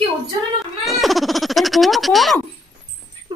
कि ओजन ना कौन कौन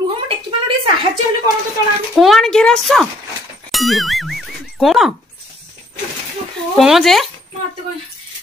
रुह म टेकी पानो साहाଯ୍य हेले कोन तो तळा कौन के रस कौन कौन जे मत कोन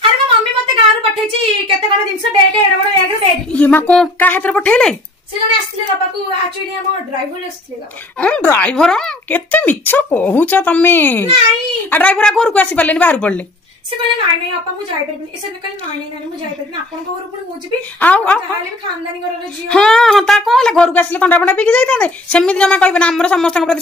अरे मो मम्मी मते गार पठेची केते कोन जिंस बैग एडा बड़ बैग बैग ये मा को का हाथ पठेले से जने आस्थिले बाबा को एक्चुअली हम ड्राइवर आस्थिले बाबा ड्राइवर केते मिछ कहूछ तमे नाही आ ड्राइवर घर को आसी पड़ले बाहर पड़ले से कहले नाही नाही आपा मु जाय परबिनी एसे कहले नाही नाही मु जाय परबिनी आपन को घर पुनी हो जिबी आउ आउ खाली भी खानदानी घर रे जी हां हां ता कहले घर को आसले कंडा बंडा पीकी जाइतांदे सेमिति जमा कहबे ना हमर समस्त प्रति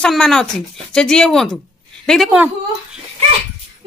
सम्मान अछि से जिए हुंतु देख दे कोन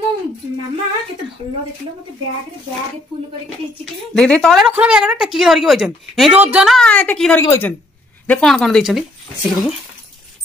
मो मामा केते भल्लो देखलो मते बैग फुल करके देछि कि देख दे तळे रखुना बैग टेकी धरकी बइचन ए जो ओजन टेकी धरकी बइचन देख कोन कोन दैछंदी देखि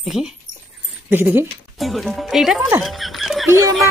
देखि देखि देखि एटा कोनटा पिए मा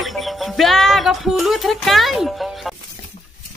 बैग फुल एथरे काई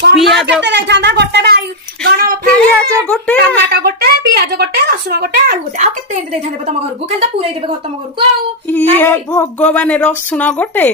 पियाज केते दैथांदा गोटे बाई गण पियाज गोटे टमाटर गोटे पियाज गोटे रसुण गोटे आलू गोटे आ केते एंत दैथांदे तम घर को खाली त पुरै देबे घर तम घर को आउ ये भगवान रसुण गोटे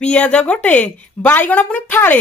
पियाज गोटे बाईगण पुणी फाळे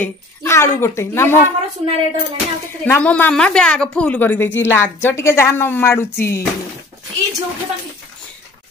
आलू गोटे ना मो हमर सुना रेट हलानी आ केते ना मो मामा बैग फुल करी देछि लाज टिके जहा न माडुची ई झोखे बांधी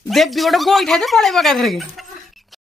देबी गोटे गोइठा जे पळेबो का धरके